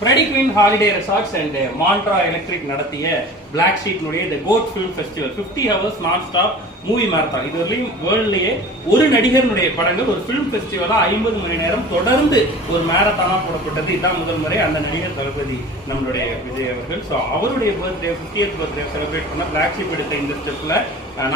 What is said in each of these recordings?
Freddy queen holiday resorts and மாண்ட்ரா electric நடத்திய black ஷீட்னுடைய இந்த code film festival 50 hours நான் stop movie marathon. இது வரையும் வேர்ல்ட்லயே ஒரு நடிகருடைய படங்கள் ஒரு ஃபிலிம் ஃபெஸ்டிவலா 50 மணி நேரம் தொடர்ந்து ஒரு மேரத்தானா போடப்பட்டது. இதுதான் முதல் முறை. அந்த நடிகர் தளபதி நம்மளுடைய விஜய் அவர்கள். ஸோ அவருடைய பர்த்டே 50th பர்த்டே செலிப்ரேட் பண்ண பிளாக் ஷீப் எடுத்த இந்த ஸ்டெப்ல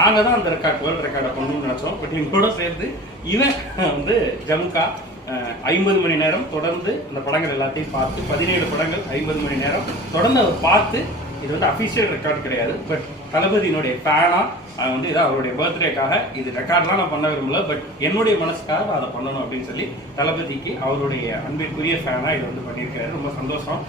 நாங்க தான் அந்த ரெக்கார்ட் வேர்ல்ட் ரெக்கார்டை பண்ணணும்னு நினைச்சோம். பட் எங்களோட சேர்ந்து இவன் வந்து ஜமுகா 50 மணி நேரம் தொடர்ந்து இந்த படங்கள் எல்லாத்தையும் பார்த்து 17 படங்கள் 50 மணி நேரம் தொடர்ந்து அவர் பார்த்து, இது வந்து அபிஷியல் ரெக்கார்டு கிடையாது, பட் தளபதியினுடைய ஃபேனா வந்து இதான் அவருடைய பர்த்டேக்காக இது ரெக்கார்ட்லாம் நான் பண்ண விரும்பல, பட் என்னுடைய மனசுக்காக அதை பண்ணணும் அப்படின்னு சொல்லி தளபதிக்கு அவருடைய அன்பிற்குரிய ஃபேனா இது வந்து பண்ணியிருக்காரு. ரொம்ப சந்தோஷம்,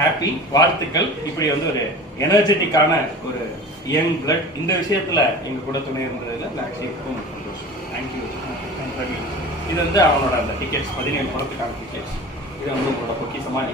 ஹாப்பி, வாழ்த்துக்கள். இப்படி வந்து ஒரு எனர்ஜெட்டிக்கான ஒரு யங் பிளட் இந்த விஷயத்துல எங்க கூட துணை இருந்ததுல பிளாக் ஷீப்புக்கும் சந்தோஷம். தேங்க்யூ. இது வந்து அவனோட அந்த டிக்கெட்ஸ் 17 படத்துக்கான டிக்கெட்ஸ். இது வந்து உங்களோட பொக்கிஷமா